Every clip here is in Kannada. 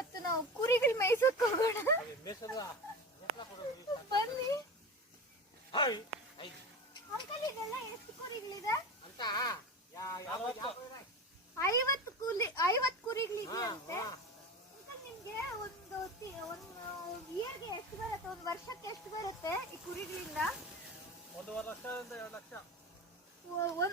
ಇವತ್ತು ನಾವು ಕುರಿಗಳು ಮೇಯ್ಸಕ್ ಹೋಗೋಣ. ಬನ್ನಿ ಅಂಕಲ್, ಇದೆಲ್ಲ ಎಷ್ಟು ಕುರಿಗಳಿದೆ? 50 ಕುರಿಗಳಿದೆಯಂತೆ. ಅಂಕಲ್, ನಿಮ್ಗೆ ಒಂದು ಇಯರ್ಗೆ ಎಷ್ಟು ಬರುತ್ತೆ, ಒಂದು ವರ್ಷಕ್ಕೆ ಎಷ್ಟು ಬರುತ್ತೆ ಈ ಕುರಿಗಳಿಂದ? 1.5 ಲಕ್ಷದಿಂದ 2 ಲಕ್ಷ.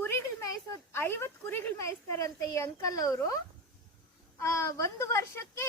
ಕುರಿಗಳು ಮೇಯಿಸೋದು 50 ಕುರಿಗಳು ಮೇಯಿಸ್ತಾರಂತೆ ಈ ಅಂಕಲ್ ಅವರು. ಒಂದು ವರ್ಷಕ್ಕೆ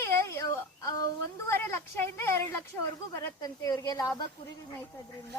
1.5 ಲಕ್ಷದಿಂದ 2 ಲಕ್ಷವರೆಗೂ ಬರುತ್ತಂತೆ ಇವ್ರಿಗೆ ಲಾಭ ಕುರಿಗಳು ಮೇಯಿಸೋದ್ರಿಂದ.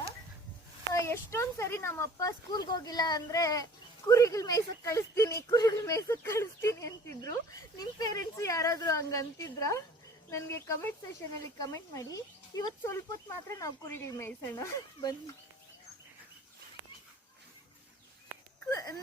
ಎಷ್ಟೊಂದ್ ಸರಿ ನಮ್ಮಪ್ಪ ಸ್ಕೂಲ್ಗೆ ಹೋಗಿಲ್ಲ ಅಂದ್ರೆ ಕುರಿಗಳು ಮೇಯ್ಸಕ್ ಕಳಿಸ್ತೀನಿ ಅಂತಿದ್ರು. ನಿಮ್ ಪೇರೆಂಟ್ಸ್ ಯಾರಾದ್ರೂ ಹಂಗ ಅಂತಿದ್ರ? ನನ್ಗೆ ಕಮೆಂಟ್ ಸೆಷನ್ ಅಲ್ಲಿ ಕಮೆಂಟ್ ಮಾಡಿ. ಇವತ್ತು ಸ್ವಲ್ಪ ಹೊತ್ತು ಮಾತ್ರ ನಾವು ಕುರಿಗಳು ಮೇಯಿಸೋಣ ಬನ್ನಿ.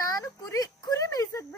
ನಾನು ಕುರಿ ಮೇಯ್ಸಕ್